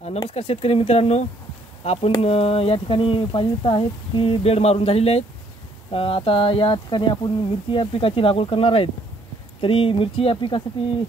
नमस्कार शेतकरी मित्रांनो, आपण या ठिकाणी पाहिजे आहेत की बेड मारून झालेले आहेत। आता या ठिकाणी आपण मिरची या पिकाची लागवड करणार आहेत। तरी मिरची या पिकासाठी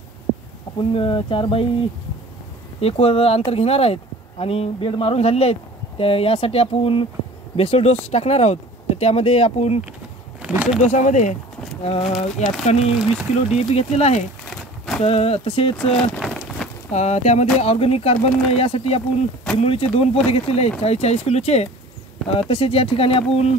आपण 4x1 वर अंतर घेणार आहेत आणि बेड मारून झालेले आहेत। त्या यासाठी आपण बेसल डोस टाकणार आहोत। तर त्यामध्ये आपण बेसल डोसामध्ये या ठिकाणी 20 किलो DAP घेतलेला आहे। तर तसेच त्यामध्ये ऑर्गॅनिक कार्बन यासाठी आपण लिंबोळीचे 2 पोते घेतलेले आहेत 40 किलोचे। तसेच या ठिकाणी आपण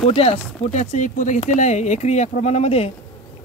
पोटॅशचं 1 पोतं घेतलेलं आहे एकरी या प्रमाणामध्ये।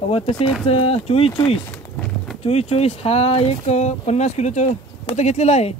व तसेच 24-24 हा एक 50 किलोचं पोतं घेतलेलं आहे।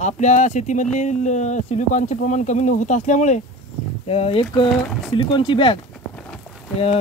आपल्या शेतीमधील सिलिकॉनचे प्रमाण कमी होत असल्यामुळे एक सिलिकॉनची बॅग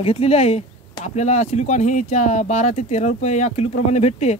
घेतलेली आहे। आपल्याला सिलिकॉन ही 12 ते 13 रुपये या किलोप्रमाणे भेटते।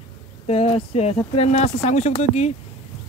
तर शेतकऱ्यांना असं सांगू शकतो की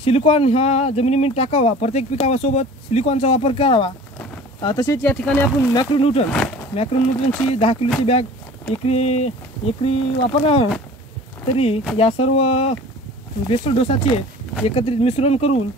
सिलिकॉन हा जमिनीमध्ये टाकावा, प्रत्येक पिकासोबत सिलिकॉनचा वापर करावा। तसेच या ठिकाणी आपण मॅक्रोन्यूट्रनची 10 किलोची बॅग एकरी वापरणार। तरी या सर्व बेसल डोसाचे एकत्रित मिश्रण करून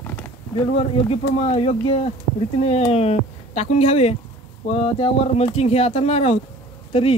बेडवर योग्य रीतीने टाकून घ्यावे व त्यावर मल्चिंग हे आतरणार आहोत। तरी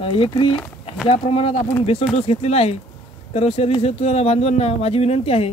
एकरी ज्या प्रमाणात आपण बेसल डोस घेतलेला आहे, तर शेतकरी बांधवांना माझी विनंती आहे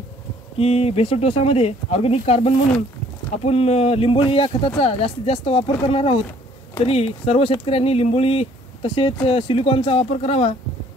की बेसल डोसामध्ये ऑर्गॅनिक कार्बन म्हणून आपण लिंबोळी या खताचा जास्तीत जास्त वापर करणार आहोत। तरी सर्व शेतकऱ्यांनी लिंबोळी तसेच सिलिकॉनचा वापर करावा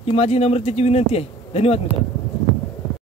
ही माझी नम्रतेची विनंती आहे। धन्यवाद मित्रांनो।